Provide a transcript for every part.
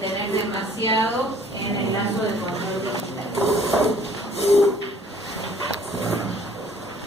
detener demasiado en el lazo de control digital.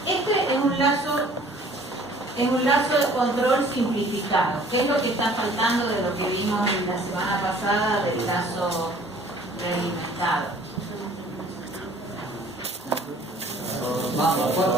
Este es un lazo de control simplificado. ¿Qué es lo que está faltando de lo que vimos la semana pasada del lazo realimentado?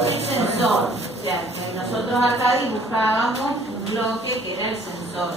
El sensor. O sea, nosotros acá dibujábamos un bloque que era el sensor.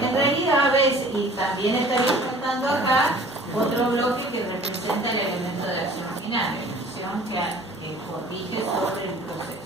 En realidad a veces, y también estaría faltando acá, otro bloque que representa el elemento de acción final, la acción que corrige sobre el proceso.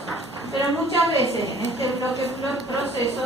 Pero muchas veces en este bloque proceso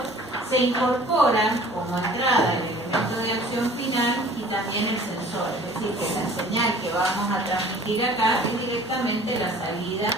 se incorporan como entrada el elemento de acción final y también el sensor. Es decir, que la señal que vamos a transmitir acá es directamente la salida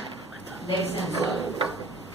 del sensor.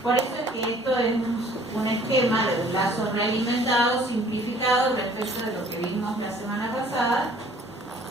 Por eso es que esto es un esquema de un lazo realimentado simplificado respecto de lo que vimos la semana pasada,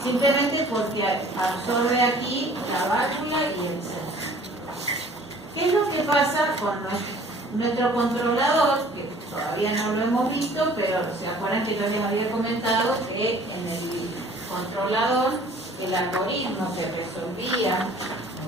simplemente porque absorbe aquí la válvula y el sensor. ¿Qué es lo que pasa con nuestro controlador? Que todavía no lo hemos visto, pero se acuerdan que yo les había comentado que en el controlador el algoritmo que resolvía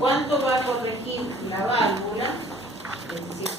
cuánto va a corregir la válvula, es decir,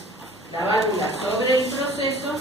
la válvula sobre el proceso,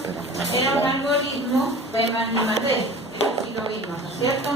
era un algoritmo P más I más D. Eso sí lo vimos, ¿no es cierto?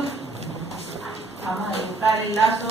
Vamos a dibujar el lazo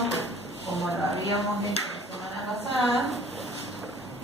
como lo habíamos hecho la semana pasada.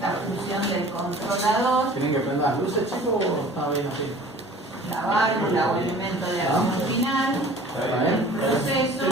La función del controlador. ¿Tienen que prender las luces, chicos, o está bien así? La válvula o elemento de acción final, el proceso,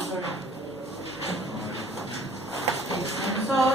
el sensor,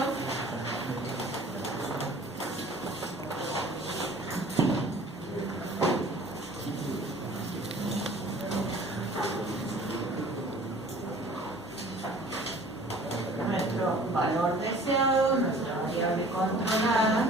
nuestro valor deseado, nuestra variable controlada,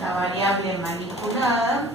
la variable manipulada,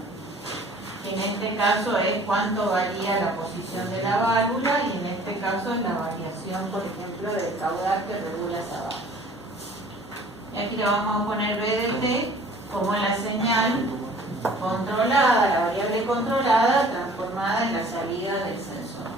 que en este caso es cuánto varía la posición de la válvula y en este caso es la variación, por ejemplo, del caudal que regula esa válvula. Y aquí le vamos a poner B de T como la señal controlada, la variable controlada transformada en la salida del sensor.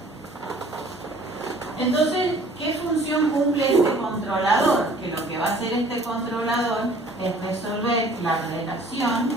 Entonces, ¿qué función cumple este controlador? Que lo que va a hacer este controlador es resolver la relación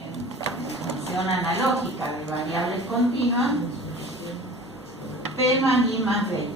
en función analógica de variables continuas P más I más D.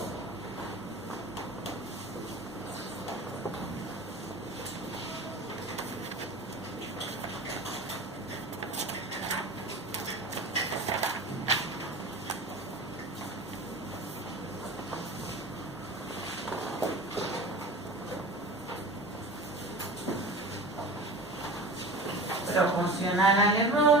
Proporcional al error,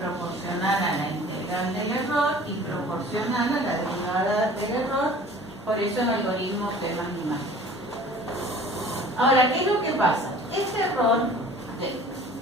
proporcional a la integral del error y proporcional a la derivada del error. Por eso el algoritmo P más I más D. Ahora, ¿qué es lo que pasa? Este error,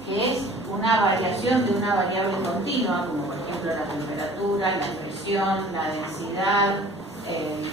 que es una variación de una variable continua, como por ejemplo la temperatura, la presión, la densidad,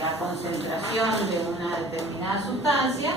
la concentración de una determinada sustancia,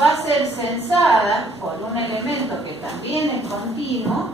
va a ser censada por un elemento que también es continuo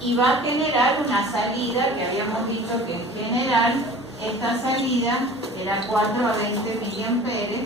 y va a generar una salida que habíamos dicho que en general esta salida era 4 a 20 miliamperes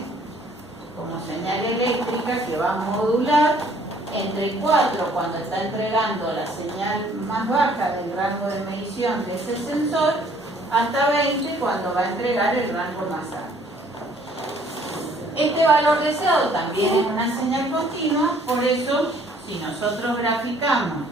como señal eléctrica que va a modular entre 4 cuando está entregando la señal más baja del rango de medición de ese sensor hasta 20 cuando va a entregar el rango más alto. Este valor deseado también es una señal continua, por eso si nosotros graficamos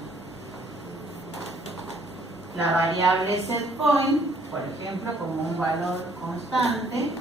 la variable setPoint, por ejemplo, como un valor constante,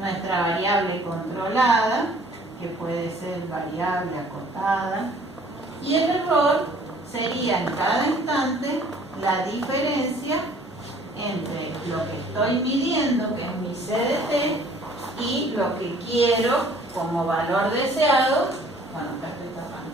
nuestra variable controlada, que puede ser variable acotada, y el error sería en cada instante la diferencia entre lo que estoy midiendo, que es mi CDT, y lo que quiero como valor deseado, bueno, acá estoy tapando,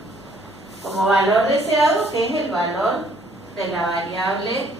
como valor deseado, que es el valor de la variable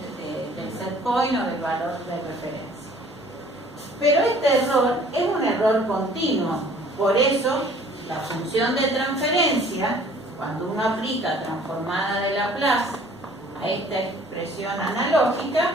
del setPoint o del valor de referencia. Pero este error es un error continuo, por eso la función de transferencia, cuando uno aplica transformada de Laplace a esta expresión analógica,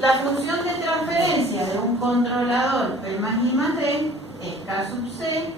La función de transferencia de un controlador P más I más D es K sub C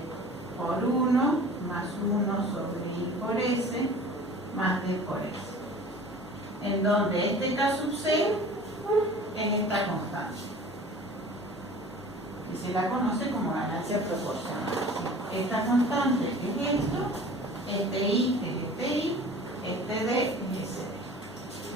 por 1 más 1 sobre I por S más D por S, en donde este K sub C es esta constante, que se la conoce como ganancia proporcional. Esta constante que es esto, este I que es este I, este D es ese D.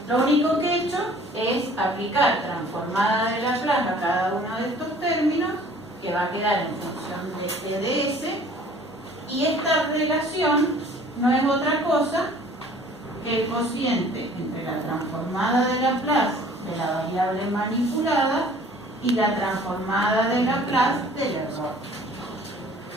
Lo único que he hecho es aplicar transformada de Laplace a cada uno de estos términos, que va a quedar en función de este ds, y esta relación no es otra cosa que el cociente entre la transformada de Laplace de la variable manipulada y la transformada de Laplace del error.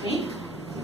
¿Sí?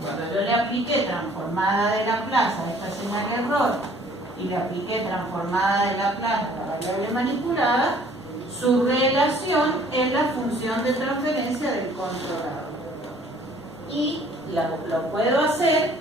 Cuando yo le apliqué transformada de Laplace a esta señal de error y le apliqué transformada de Laplace a la variable manipulada, su relación es la función de transferencia del controlador. Y lo puedo hacer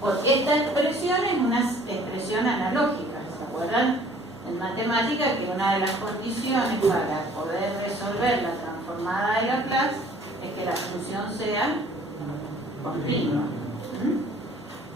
porque esta expresión es una expresión analógica. ¿Se acuerdan en matemática que una de las condiciones para poder resolver la transformada de Laplace es que la función sea continua?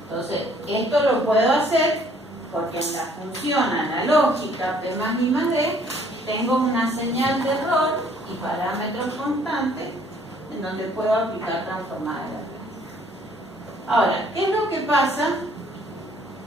Entonces, esto lo puedo hacer porque en la función analógica P más I más D tengo una señal de error y parámetros constantes en donde puedo aplicar transformada de Laplace. Ahora, ¿qué es lo que pasa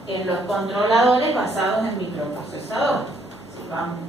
en los controladores basados en microprocesador?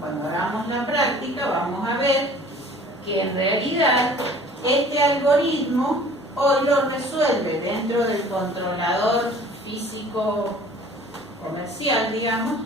Cuando hagamos la práctica vamos a ver que en realidad este algoritmo hoy lo resuelve dentro del controlador físico comercial, digamos,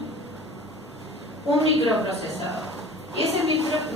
un microprocesador. Y ese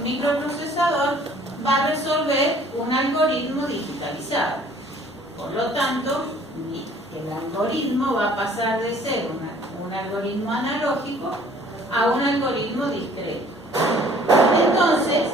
microprocesador va a resolver un algoritmo digitalizado. Por lo tanto, el algoritmo va a pasar de ser un algoritmo analógico a un algoritmo discreto. Entonces,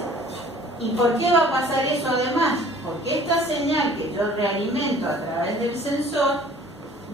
¿y por qué va a pasar eso además? Porque esta señal que yo realimento a través del sensor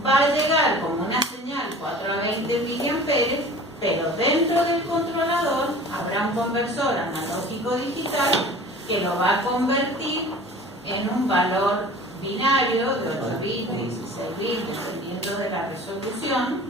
va a llegar como una señal 4 a 20 miliamperes, pero dentro del controlador habrá un conversor analógico digital que lo va a convertir en un valor binario de 8 bits, 16 bits, dependiendo de la resolución,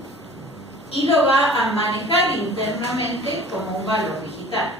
y lo va a manejar internamente como un valor digital.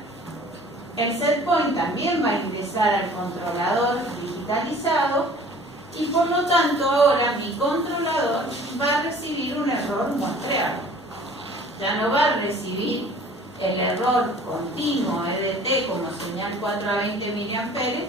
El setpoint también va a ingresar al controlador digitalizado y por lo tanto ahora mi controlador va a recibir un error muestreado. Ya no va a recibir el error continuo EDT como señal 4 a 20 miliamperes,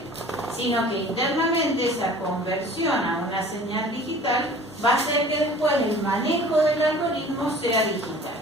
sino que internamente esa conversión a una señal digital va a hacer que después el manejo del algoritmo sea digital.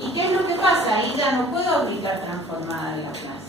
¿Y qué es lo que pasa? Ahí ya no puedo aplicar transformada de Laplace.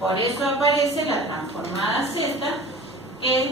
Por eso aparece la transformada Z, que es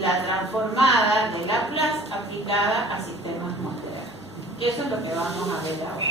la transformada de Laplace aplicada a sistemas muestreados. Y eso es lo que vamos a ver ahora.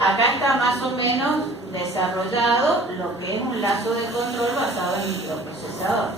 Acá está más o menos desarrollado lo que es un lazo de control basado en microprocesador.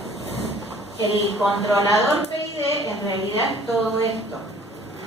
El controlador PID en realidad es todo esto.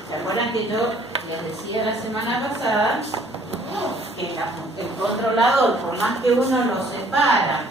¿Se acuerdan que yo les decía la semana pasada que el controlador, por más que uno lo separa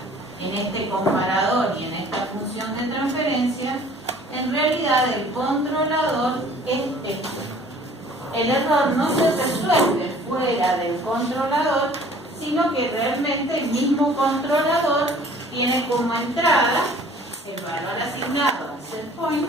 en este comparador y en esta función de transferencia, en realidad el controlador es esto. El error no se resuelve fuera del controlador, sino que realmente el mismo controlador tiene como entrada el valor asignado al setpoint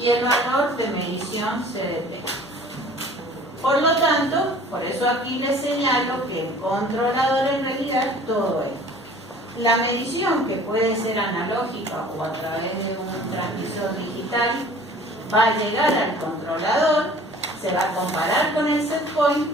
y el valor de medición CDT. Por lo tanto, por eso aquí les señalo que el controlador en realidad es todo esto. La medición, que puede ser analógica o a través de un transmisor digital, va a llegar al controlador, se va a comparar con el setpoint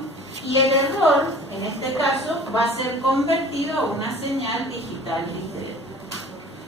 y el error, en este caso, va a ser convertido a una señal digital discreta.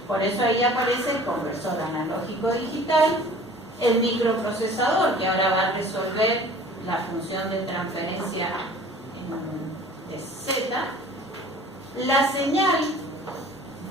Por eso ahí aparece el conversor analógico digital, el microprocesador que ahora va a resolver la función de transferencia de Z, la señal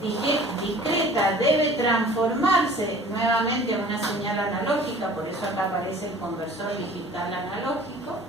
discreta debe transformarse nuevamente en una señal analógica, por eso acá aparece el conversor digital analógico,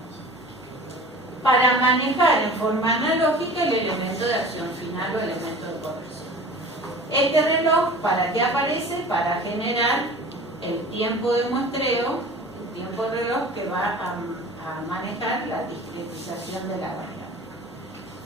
para manejar en forma analógica el elemento de acción final o elemento de conversión. Este reloj, ¿para qué aparece? Para generar el tiempo de muestreo, el tiempo reloj que va a manejar la discretización de la variable.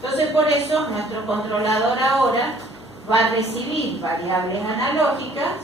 Entonces, por eso, nuestro controlador ahora va a recibir variables analógicas,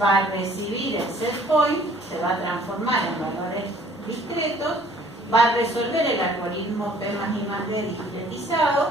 va a recibir el set point, se va a transformar en valores discretos, va a resolver el algoritmo P más I más D discretizado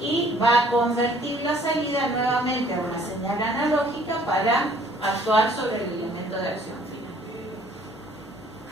y va a convertir la salida nuevamente a una señal analógica para actuar sobre el elemento de acción final.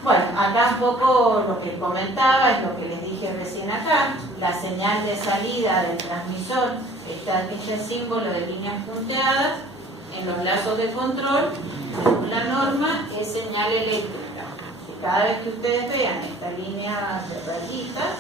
Bueno, acá un poco lo que comentaba es lo que les dije recién acá, la señal de salida del transmisor, está este símbolo de líneas punteadas, en los lazos de control, según la norma, es señal eléctrica. Cada vez que ustedes vean esta línea de rayitas,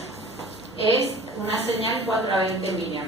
es una señal 4 a 20 mA.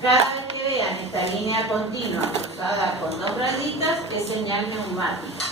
Cada vez que vean esta línea continua cruzada con 2 rayitas, es señal neumática.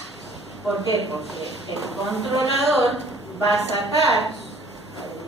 ¿Por qué? Porque el controlador va a sacar,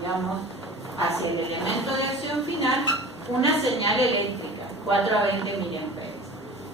digamos, hacia el elemento de acción final, una señal eléctrica, 4 a 20 mA.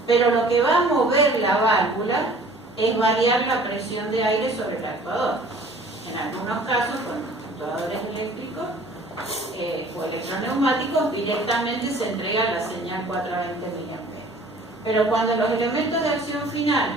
Pero lo que va a mover la válvula es variar la presión de aire sobre el actuador. En algunos casos, con actuadores eléctricos o electroneumáticos, directamente se entrega la señal 4 a 20 mA. Pero cuando los elementos de acción final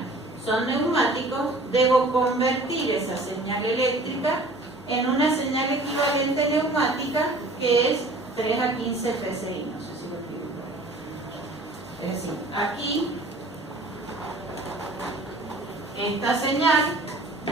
son neumáticos, debo convertir esa señal eléctrica en una señal equivalente neumática que es 3 a 15 PSI. No sé si lo escribo. Es decir, aquí esta señal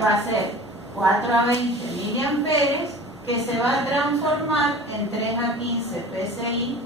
va a ser 4 a 20 miliamperes que se va a transformar en 3 a 15 PSI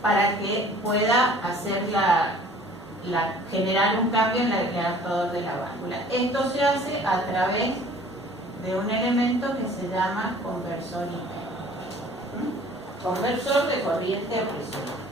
para que pueda hacer generar un cambio en el adaptador de la válvula. Esto se hace a través de un elemento que se llama conversor IP. Conversor de corriente a presión.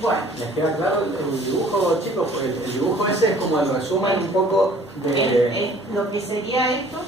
Bueno. ¿Les queda claro el dibujo, chicos? El dibujo ese es como el resumen un poco de... lo que sería esto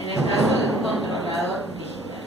en el caso de un controlador digital.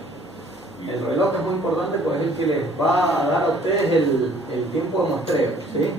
El reloj es muy importante porque es el que les va a dar a ustedes el tiempo de muestreo, ¿sí?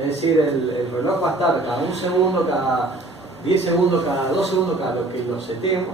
Es decir, el reloj va a estar cada 1 segundo, cada 10 segundos, cada 2 segundos, cada lo que lo setemos,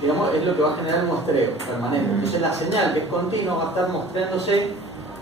digamos, es lo que va a generar el muestreo permanente. Entonces la señal que es continua va a estar mostrándose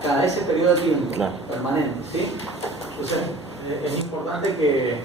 cada ese periodo de tiempo permanente, ¿sí? Entonces es importante que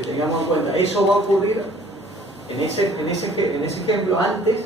tengamos en cuenta. Eso va a ocurrir en ese ejemplo antes,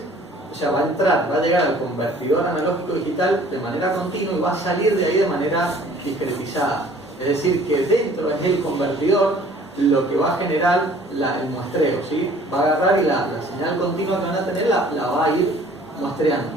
o sea, va a llegar al convertidor analógico digital de manera continua y va a salir de ahí de manera discretizada. Es decir, que dentro es el convertidor lo que va a generar el muestreo, ¿sí? Va a agarrar y la señal continua que van a tener la va a ir muestreando.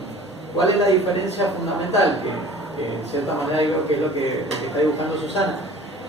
¿Cuál es la diferencia fundamental? Que en cierta manera yo creo que es lo que está dibujando Susana,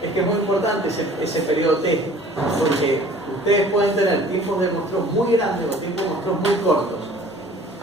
es que es muy importante ese periodo T, porque ustedes pueden tener tiempos de muestreo muy grandes o tiempos de muestreo muy cortos.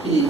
¿Y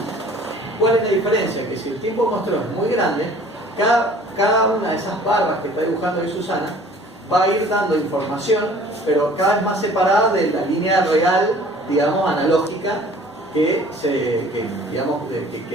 cuál es la diferencia? Que si el tiempo de muestreo es muy grande, cada una de esas barras que está dibujando ahí Susana va a ir dando información, pero cada vez más separada de la línea real, digamos, analógica que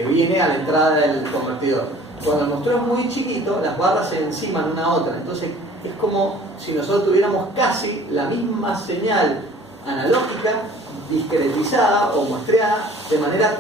viene a la entrada del convertidor. Cuando el muestreo es muy chiquito, las barras se enciman una a otra, entonces es como si nosotros tuviéramos casi la misma señal analógica discretizada o muestreada de manera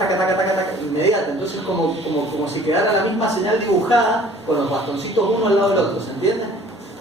inmediata. Entonces como si quedara la misma señal dibujada con los bastoncitos uno al lado del otro, ¿se entiende?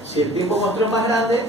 Si el tiempo de muestreo es más grande,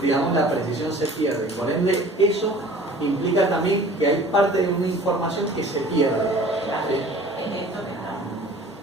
digamos, la precisión se pierde. Por ende, eso implica también que hay parte de una información que se pierde. ¿Sí? Es esto que estamos.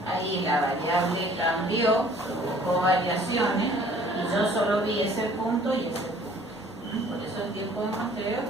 Ahí la variable cambió, buscó variaciones y yo solo vi ese punto y ese punto. Por eso el tiempo de muestreo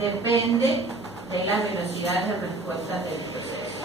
depende de las velocidades de respuesta del proceso.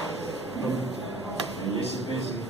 El SPS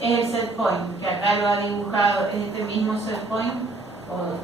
es el set point, que acá lo ha dibujado, es este mismo set point.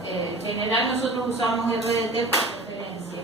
En general nosotros usamos RDT por referencia,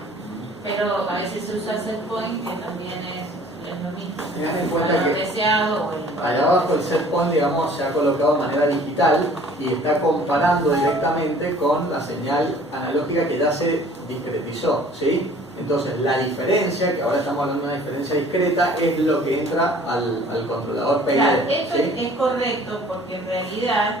pero a veces se usa set point, que también es es lo mismo. Tengan en El cuenta valor que deseado o el allá abajo el set point, digamos, se ha colocado de manera digital y está comparando directamente con la señal analógica que ya se discretizó, ¿sí? Entonces, la diferencia, que ahora estamos hablando de una diferencia discreta, es lo que entra al controlador PID. Claro, esto ¿sí? es correcto porque en realidad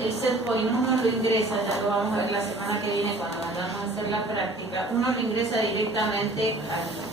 el set point uno lo ingresa, ya lo vamos a ver la semana que viene cuando vayamos a hacer la práctica, uno lo ingresa directamente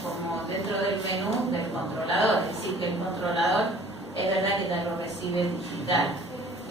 como dentro del menú del controlador, es decir, que el controlador es verdad que ya lo recibe digital.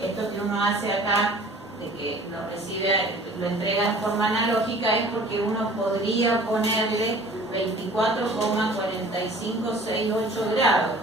Esto que uno hace acá, de que lo recibe, lo entrega en forma analógica, es porque uno podría ponerle 24,4568 grados,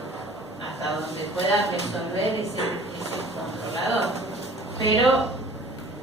hasta donde pueda resolver ese controlador. Pero,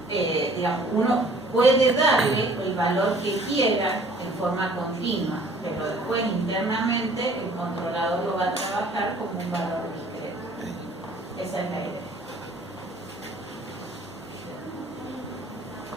digamos, uno puede darle el valor que quiera en forma continua, pero después internamente el controlador lo va a trabajar como un valor discreto. Esa es la idea.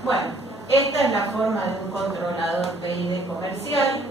Bueno, esta es la forma de un controlador PID comercial.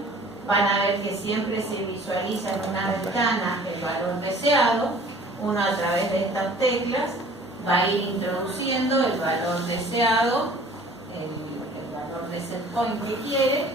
Van a ver que siempre se visualiza en una ventana el valor deseado. Uno a través de estas teclas va a ir introduciendo el valor deseado, el valor de set point que quiere,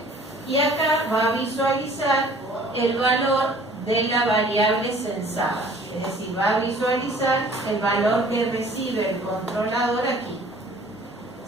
y acá va a visualizar el valor de la variable censada. Es decir, va a visualizar el valor que recibe el controlador aquí.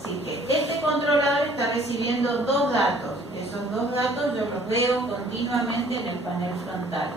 Así que este controlador está recibiendo dos datos. Esos dos datos yo los veo continuamente en el panel frontal.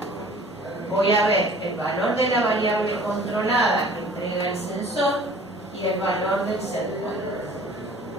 Voy a ver el valor de la variable controlada que entrega el sensor y el valor del set point.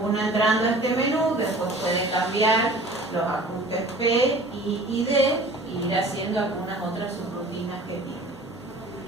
Uno entrando a este menú, después puede cambiar los ajustes P y D y ir haciendo algunas otras subrutinas que tiene.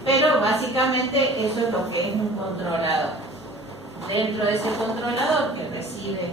Pero básicamente eso es lo que es un controlador. Dentro de ese controlador que recibe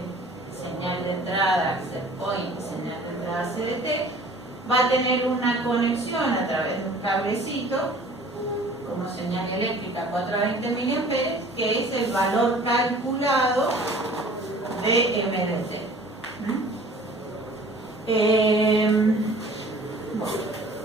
señal de entrada, set point, señal de entrada CDT, va a tener una conexión a través de un cablecito como señal eléctrica 420 mA, que es el valor calculado de MDT.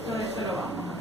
Todo esto lo vamos a ver.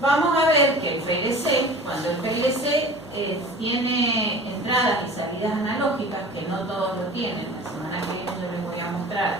Vamos a ver que el PLC, cuando el PLC tiene entradas y salidas analógicas, que no todos lo tienen, la semana que viene yo les voy a mostrar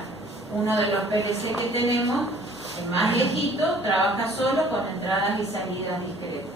uno de los PLC que tenemos, el más viejito, trabaja solo con entradas y salidas discretas.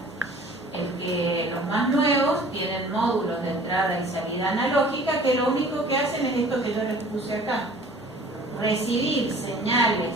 Los más nuevos tienen módulos de entrada y salida analógica que lo único que hacen es esto que yo les puse acá: recibir señales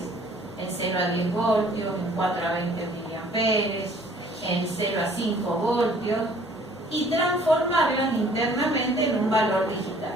en 0 a 10 voltios, en 4 a 20 miliamperes, en 0 a 5 voltios y transformarlas internamente en un valor digital.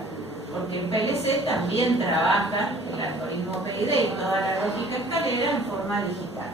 Porque el PLC también trabaja el algoritmo PID y toda la lógica escalera en forma digital.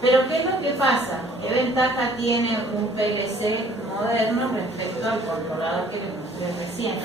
Pero ¿qué es lo que pasa? ¿Qué ventaja tiene un PLC moderno respecto al controlador que les mostré recién?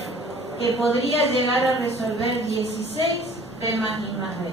Que podría llegar a resolver 16 P más I más D.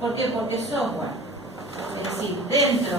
¿Por qué? Porque es software. Es decir, dentro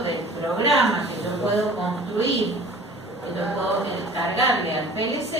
del programa que yo puedo construir, que yo puedo cargarle al PLC,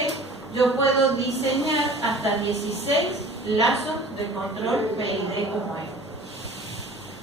yo puedo diseñar hasta 16 lazos de control PID como este.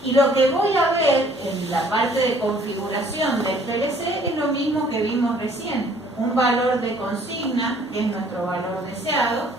Y lo que voy a ver en la parte de configuración del PLC es lo mismo que vimos recién. Un valor de consigna, que es nuestro valor deseado,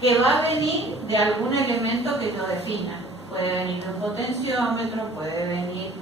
que va a venir de algún elemento que yo defina. Puede venir de un potenciómetro, puede venir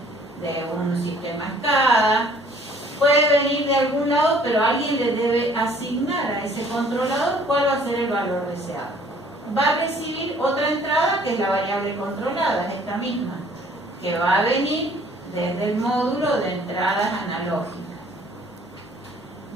de un sistema SCADA, puede venir de algún lado, pero alguien le debe asignar a ese controlador cuál va a ser el valor deseado. Va a recibir otra entrada que es la variable controlada, es esta misma, que va a venir desde el módulo de entradas analógicas.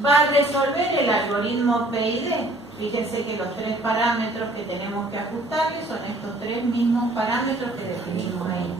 Va a resolver el algoritmo PID. Fíjense que los tres parámetros que tenemos que ajustarle son estos tres mismos parámetros que definimos ahí.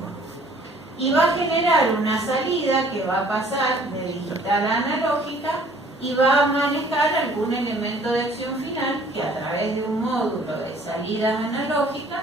Y va a generar una salida que va a pasar de digital a analógica y va a manejar algún elemento de acción final que a través de un módulo de salidas analógicas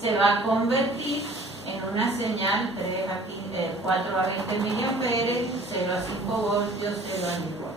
se va a convertir en una señal 4 a 20 miliamperes, 0 a 5 voltios, 0 a 10 voltios.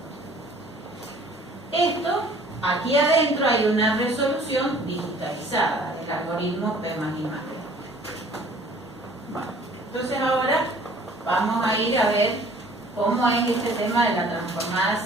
Esto, aquí adentro hay una resolución digitalizada del algoritmo P más I más D. Bueno. Entonces ahora vamos a ir a ver cómo es este tema de la transformada C